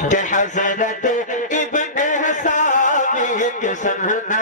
کہ حضرت ابن سامی کے سننا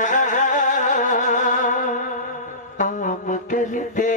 عام کرتے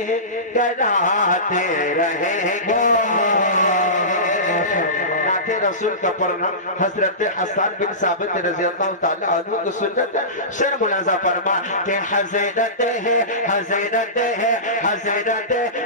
کراتے رہیں گے۔ نعت رسول کا پڑھنا حضرت حسان بن ثابت رضی اللہ تعالیٰ عنہ کو سنت شر ملازہ فرما کہ حضرت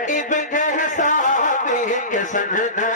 ابن سامی کے سننا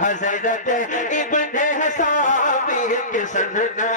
حضرت ابن سامی کے سننا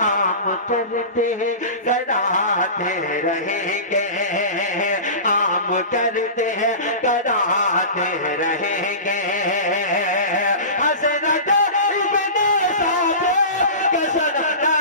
عام کرتے کراتے رہیں گے، عام کرتے کراتے رہیں گے۔ حضرت ابن ثابت کے سننا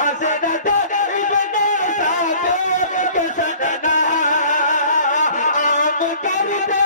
حضرت ابن ثابت کے سننا عام کرتے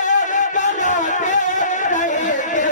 کراتے رہیں گے۔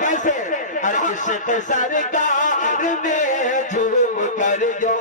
کیسے؟ عشق سرکار میں جھوم کر جو،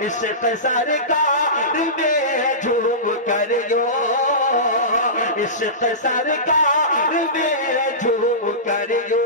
عشق سرکار میں جھوم کر جو، عشق سرکار میں جھوم کر جو،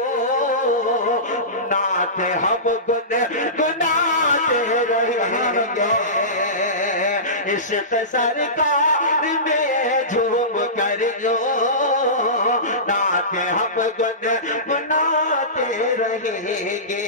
نعت ہم گنگناتے رہیں گے۔ عشق سرکار میں جھوم کر جو، نعت ہم گنگناتے رہیں گے۔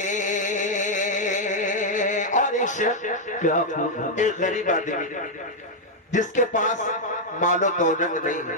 اور عشق ایک غریب آدمی جس کے پاس مال و دولت نہیں ہے،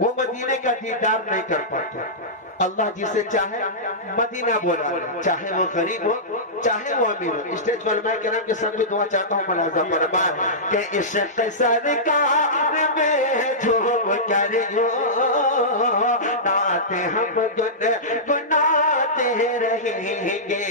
وہ مدینے کا دیدار نہیں کر پاتا، اللہ جسے چاہے مدینہ بولا لے، چاہے وہ غریب ہو چاہے وہ امیر ہو۔ اسٹیج پر میں کرام کے ساتھ بھی دعا چاہتا ہوں ملاحظہ فرما کہ عشق سرکار میں جھوم کر جو، نعت ہم گنگناتے رہیں گے۔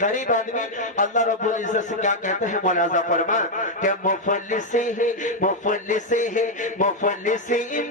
غریب آدمی اللہ رب العزت سے کیا کہتے ہیں ملاحظہ فرما کہ مفلسی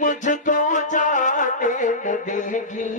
مجھ کو جانے نہ دے گی۔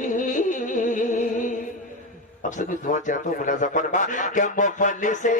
اب سے کچھ دعا چاہتا ہوں ملاحظہ فرما کہ مفلسی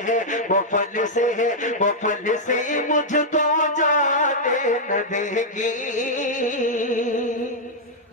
مجھ کو جانے نہ دے گی۔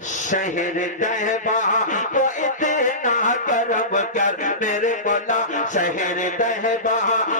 شہر طیبہ کو اتنا کرم کر میرے مولا، شہر طیبہ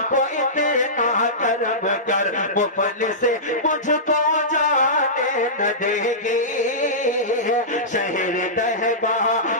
کو اتنا کرم کر، مفلس مجھ کو جانے نہ دے گی۔ شہر طیبہ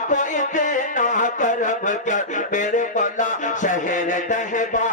کو اتنا کرم کر میرے مولا، شہر طیبہ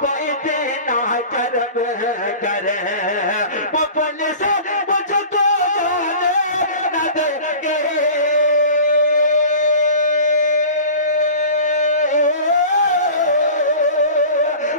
کو اتنا کرم کر، مفلس مجھ کو جانے نہ دے گی۔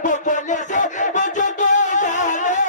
مفلس مجھ کو جانے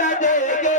نہ دے گی۔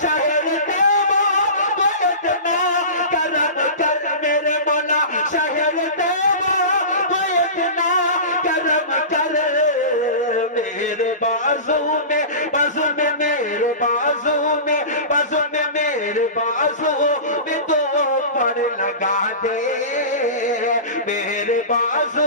شہر طیبہ کو اتنا کرم کر میرے مولا، شہر طیبہ کو اتنا کرم کر، میرے بازو میں میرے بازو میں دو پر لگا دے، میرے بازو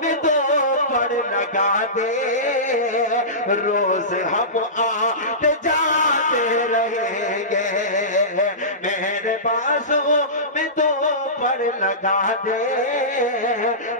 میں دو پر لگا دے، روز ہم آتے جاتے رہیں گے، میرے بازو میں دو پر لگا دے،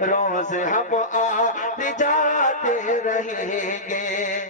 روز ہم آتے جاتے رہیں گے۔